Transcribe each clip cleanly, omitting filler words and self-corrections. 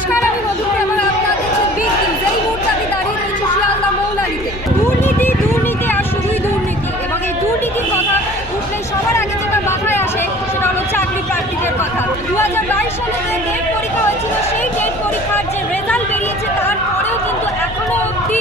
নমস্কার, আমি মধুপুর। আপনারা দেখছেন বিগ নিউজ। এই মুহূর্তে আমি দাঁড়িয়ে রয়েছি শিয়ালদা মৌলালিতে। দুর্নীতি, দুর্নীতি আর শুধুই দুর্নীতি। এবং এই দুর্নীতির কথা উঠলে সবার আগে যেটা মাথায় আসে সেটা হলো চাকরি প্রার্থীদের কথা। 2022 সালে যে টেট পরীক্ষা হয়েছিল, সেই টেট পরীক্ষার যে রেজাল্ট বেরিয়েছে তারপরেও কিন্তু এখনও অবধি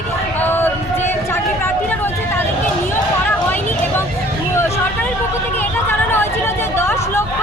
যে চাকরি প্রার্থীরা রয়েছে তাদেরকে নিয়োগ করা হয়নি। এবং সরকারের পক্ষ থেকে এটা জানানো হয়েছিল যে 10 লক্ষ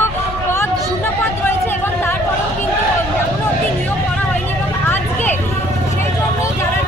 পদ শূন্যপদ রয়েছে এবং তারপরেও কিন্তু এখনও অবধি নিয়োগ করা হয়নি। এবং আজকে সেই জন্য যারা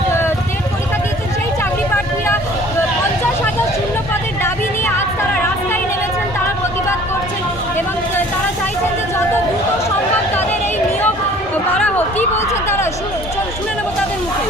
টেট পরীক্ষা দিয়েছেন সেই চাকরি প্রার্থীরা 50,000 শূন্যপদের দাবি নিয়ে আজ তারা রাস্তায় নেমেছেন, তারা প্রতিবাদ করছেন এবং তারা চাইছেন যে যত দ্রুত সম্ভব তাদের এই নিয়োগ করা হোক। কী বলছেন তারা, শুনে নেব তাদের মুখে।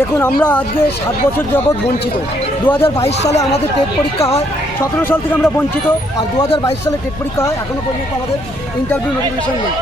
দেখুন, আমরা আজকে 7 বছর যাবৎ বঞ্চিত। 2022 সালে আমাদের টেট পরীক্ষা হয়, 17 সাল থেকে আমরা বঞ্চিত। আর 2022 সালে টেট পরীক্ষা হয়, এখনও পর্যন্ত আমাদের ইন্টারভিউ নোটিফিকেশন নেই।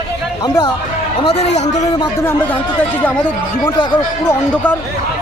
আমাদের এই আন্দোলনের মাধ্যমে আমরা জানতে চাইছি যে আমাদের জীবনটা এখন পুরো অন্ধকার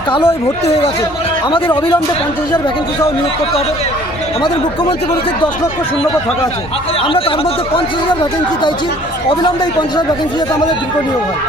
কালোয় ভর্তি হয়ে গেছে। আমাদের অবিলম্বে 50,000 ভ্যাকেন্সি সহ নিয়োগ করতে হবে। আমাদের মুখ্যমন্ত্রী বলেছে 10 লক্ষ শূন্যপদ ফাঁকা আছে। আমরা তার মধ্যে 50,000 ভ্যাকেন্সি চাইছি। অবিলম্বে এই 50,000 ভ্যাকেন্সি যাতে আমাদের দ্রুত নিয়োগ হয়।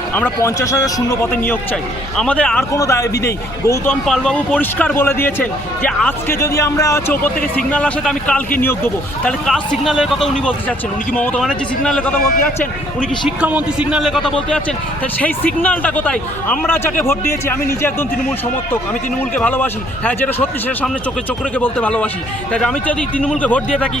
আমরা 50,000 শূন্য পদে নিয়োগ চাই। আমাদের আর কোনো দাবি নেই। গৌতম পালবাবু পরিষ্কার বলে দিয়েছেন যে আজকে যদি আমরা ওপর থেকে সিগন্যাল আসে তো আমি কালকে নিয়োগ দেবো। তাহলে কার সিগন্যালের কথা উনি বলতে চাচ্ছেন? উনি কি মমতা ব্যানার্জি সিগন্যালের কথা বলতে যাচ্ছেন? উনি কি শিক্ষামন্ত্রী সিগন্যালের কথা বলতে যাচ্ছেন? তাহলে সেই সিগন্যালটা কোথায়? আমরা যাকে ভোট দিয়েছি, আমি নিজে একদম তৃণমূল সমর্থক, আমি তৃণমূলকে ভালোবাসি। হ্যাঁ, যেটা সত্যি সেটা সামনে চোখ রেখে বলতে ভালোবাসি। তাই আমি যদি তৃণমূলকে ভোট দিয়ে থাকি,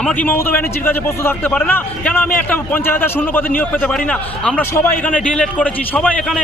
আমার কি মমতা ব্যানার্জির কাছে প্রশ্ন থাকতে পারে না? কেন আমি একটা 50,000 শূন্য পদে নিয়োগ পেতে পারি না? আমরা সবাই এখানে ডিএলএড করেছি, সবাই এখানে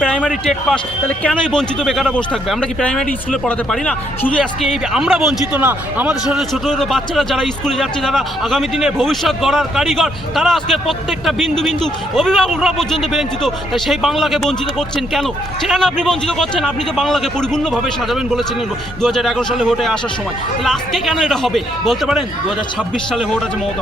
প্রাইমারি টেট পাস। তাহলে কেনই বঞ্চিত বেকাররা বসে থাকবে? আমরা কি প্রাইমারি স্কুলে পড়াতে পারি না? শুধু আজকে এই আমরা বঞ্চিত না, আমাদের সাথে ছোটো ছোটো বাচ্চারা যারা স্কুলে যাচ্ছে, যারা আগামী দিনে ভবিষ্যৎ গড়ার কারিগর, তারা আজকে প্রত্যেকটা বিন্দু বিন্দু অভিভাবকরা পর্যন্ত বঞ্চিত। তাই সেই বাংলাকে বঞ্চিত করছেন কেন? কেন আপনি বঞ্চিত করছেন? আপনি তো বাংলাকে পরিপূর্ণভাবে সাজাবেন বলেছিলেন 2011 সালে ভোটে আসার সময়। তাহলে আজকে কেন এটা হবে বলতে পারেন? 2026 সালে ভোট আছে মমতা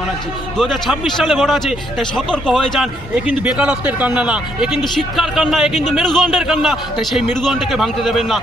ব্যানার্জি, 2026 সালে ভোট আছে। তাই সতর্ক হয়ে যান। এ কিন্তু বেকারত্বের কান্না না, এ কিন্তু শিক্ষার কান্না, এ কিন্তু মেরুদণ্ডের কান্না। তাই সেই মেরুদণ্ডকে ভাঙতে দেবেন না।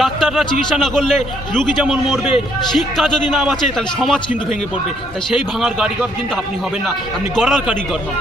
ডাক্তাররা চিকিৎসা না করলে রুগী যেমন মরবে, শিক্ষা যদি না বাঁচে তাহলে সমাজ কিন্তু ভেঙে পড়বে। তাই সেই ভাঙার কারিগর কিন্তু আপনি হবেন না, আপনি গড়ার কারিগর হন।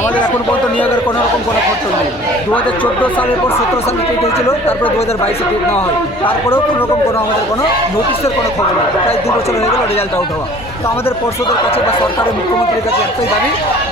আমাদের এখন পর্যন্ত নিয়োগের কোনো রকম কোনো খরচ নেই। 2014 সালের পর 17 সালে টেট হয়েছিল, তারপরে 2022-এ টেট নেওয়া হয়। তারপরেও কোনো রকম আমাদের কোনো নোটিশের কোনো খবর নেই। প্রায় 2 বছর হয়ে গেল রেজাল্ট আউট হওয়া। তো আমাদের পর্ষদের কাছে বা সরকারের মুখ্যমন্ত্রীর কাছে একটাই দাবি,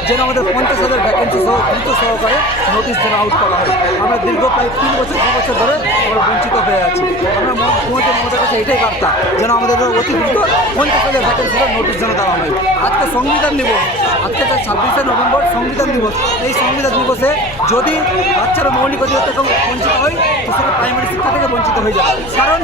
যেন আমাদের 50,000 ভ্যাকেন্সি সহ দ্রুত সহকারে নোটিশ যেন আউট করা হয়। আমরা দীর্ঘ প্রায় 2 বছর ধরে আমরা বঞ্চিত হয়ে আছি। আমরা মুখ্যমন্ত্রী মমতার কাছে এটাই বার্তা, যেন আমাদের অতি দ্রুত 50,000 ভ্যাকেন্সি সহ নোটিশ যেন দেওয়া হয়। আজকে সংবিধান দিবস, আজকে 26শে নভেম্বর সংবিধান দিবস। এই সংবিধান দিবসে যদি বাচ্চারা মৌলিক অধিকার থেকে বঞ্চিত হয়, তো সেটা প্রাইমারি শিক্ষা থেকে বঞ্চিত হয়ে যায়। কারণ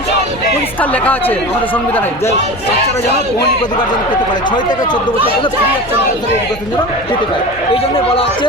পরিষ্কার লেখা আছে আমাদের সংবিধানে যে বাচ্চারা যেন মৌলিক অধিকার যেন পেতে পারে, 6 থেকে 14 বছর জন্য ফ্রি অফ চাইল্ড এডুকেশন যেন পেতে পারে। এই জন্যই বলা হচ্ছে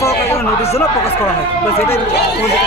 সরকারের জন্য নোটিশ যেন প্রকাশ করা হয়। তো সেটাই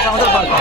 আমাদের বার্তা।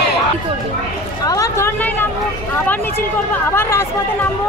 আবার ধর্নায় নামবো, আবার মিছিল করবো, আবার রাজপথে নামবো,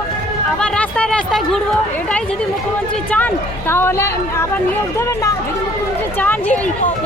আবার রাস্তায় রাস্তায় ঘুরবো। এটাই যদি মুখ্যমন্ত্রী চান তাহলে আবার নিয়োগ দেবেন না। যদি মুখ্যমন্ত্রী চান যে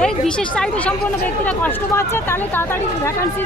এই বিশেষ চাহিদা সম্পন্ন ব্যক্তিরা কষ্ট পাচ্ছে, তাহলে তাড়াতাড়ি ভ্যাকান্সি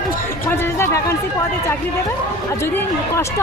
50,000 ভ্যাকান্সি পদে চাকরি দেবেন। আর যদি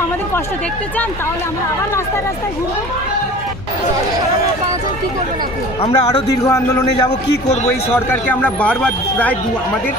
আমাদের কষ্ট দেখতে চান তাহলে আমরা আবার রাস্তায় রাস্তায় ঘুরবো। আমরা আরও দীর্ঘ আন্দোলনে যাব। কি করব? এই সরকারকে আমরা বারবার প্রায় আমাদের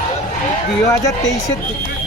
2023-এর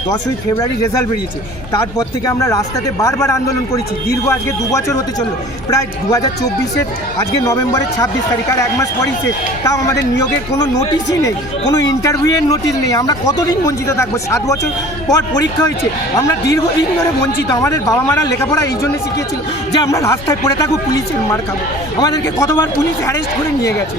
10ই ফেব্রুয়ারি রেজাল্ট বেরিয়েছে, তারপর থেকে আমরা রাস্তাতে বারবার আন্দোলন করেছি। দীর্ঘ আজকে 2 বছর হতে চললো। প্রায় 2024-এর আজকে নভেম্বরের 26 তারিখ, আর 1 মাস পরই শেষ। তাও আমাদের নিয়োগের কোনো নোটিশই নেই, কোনো ইন্টারভিউয়ের নোটিশ নেই। আমরা কতদিন বঞ্চিত থাকবো? 7 বছর পর পরীক্ষা হয়েছে, আমরা দীর্ঘদিন ধরে বঞ্চিত। আমাদের বাবা মারা লেখাপড়া এই জন্য শিখিয়েছিল যে আমরা রাস্তায় পড়ে থাকবো, পুলিশের মার খাবো। আমাদেরকে কতবার পুলিশ অ্যারেস্ট করে নিয়ে গেছে,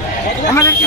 আমাদেরকে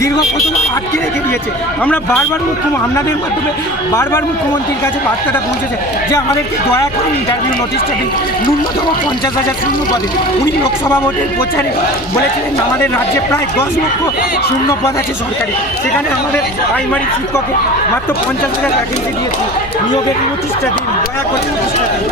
দীর্ঘ কতবার আটকে রেখে দিয়েছে। আমরা বারবার আপনাদের মাধ্যমে বারবার মুখ্যমন্ত্রীর কাছে বার্তাটা পৌঁছেছে যে আমাদেরকে দয়া করে ইন্টারভিউ নোটিশটা দিন, ন্যূনতম 50,000 শূন্য পদে। উনি লোকসভা ভোটের প্রচারে বলেছিলেন আমাদের রাজ্যে প্রায় 10 লক্ষ শূন্য পদ আছে সরকারি, সেখানে আমাদের প্রাইমারি শিক্ষকের মাত্র 50,000 ভ্যাকেন্সি দিয়েছি। নিয়োগের নোটিশটা দিন, দয়া করে নোটিশটা দিন।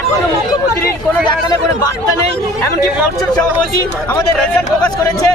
এখনো মুখ্যমন্ত্রীর কোনো জায়গায় কোনো বার্তা নেই। এমনকি পর্ষদ সভাপতি আমাদের রেজাল্ট প্রকাশ করেছে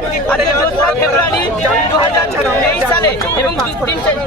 4 ফেব্রুয়ারি 2023 সালে এবং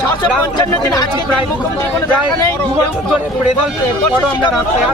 600 155 দিন আজকে প্রায় মুখ্যমন্ত্রী কোনো দেখা নেই। 2 বছর ধরে রেজাল্ট পরও আমরা রাস্তায়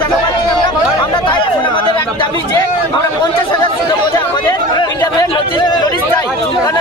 আমরা তাই এখন আমাদের এক দাবি যে আমরা 50,000 শুধু বোঝা আমাদের ইন্টারভিউ নোটিশ চাই। কারণ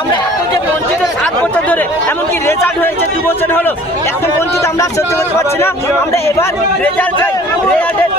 আমরা এখন যে বঞ্চিত 7 বছর ধরে, এমনকি রেজাল্ট হয়েছে 2 বছর হলো, এখন বঞ্চিত আমরা সহ্য করতে পারছি না। আমরা এবার রেজাল্ট চাই,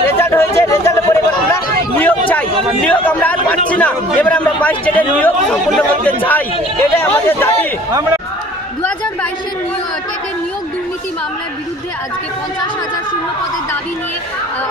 রেজাল্ট হয়েছে, রেজাল্টের পরে এবার আমরা নিয়োগ চাই। নিয়োগ আমরা আর পাচ্ছি না, এবার আমরা 22 স্টেটের নিয়োগ সম্পূর্ণ করতে চাই, এটাই আমাদের দাবি। 2022-এর টেটের নিয়োগ দুর্নীতি মামলার বিরুদ্ধে আজকে 50,000 শূন্য পদের দাবি নিয়ে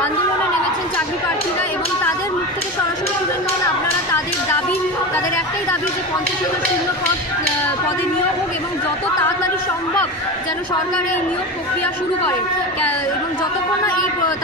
আন্দোলনে নেমেছেন চাকরি প্রার্থীরা এবং তাদের মুখ থেকে সরাসরি শুনে নেন আপনারা তাদের দাবি, তাদের একটাই দাবি যে 50,000 শূন্য পদে নিয়োগ হোক এবং যত তাড়াতাড়ি সম্ভব যেন সরকার এই নিয়োগ প্রক্রিয়া শুরু করে এবং যতক্ষণ না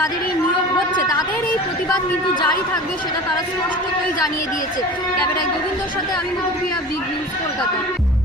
তাদের এই নিয়োগ হচ্ছে তাদের এই প্রতিবাদ কিন্তু জারি থাকবে, সেটা তারা স্পষ্টতই জানিয়ে দিয়েছে। ক্যামেরায় গোবিন্দর সাথে আমি Madhupriya, big news Kolkata.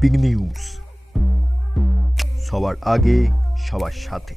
Big news, সবার আগে সবার সাথে।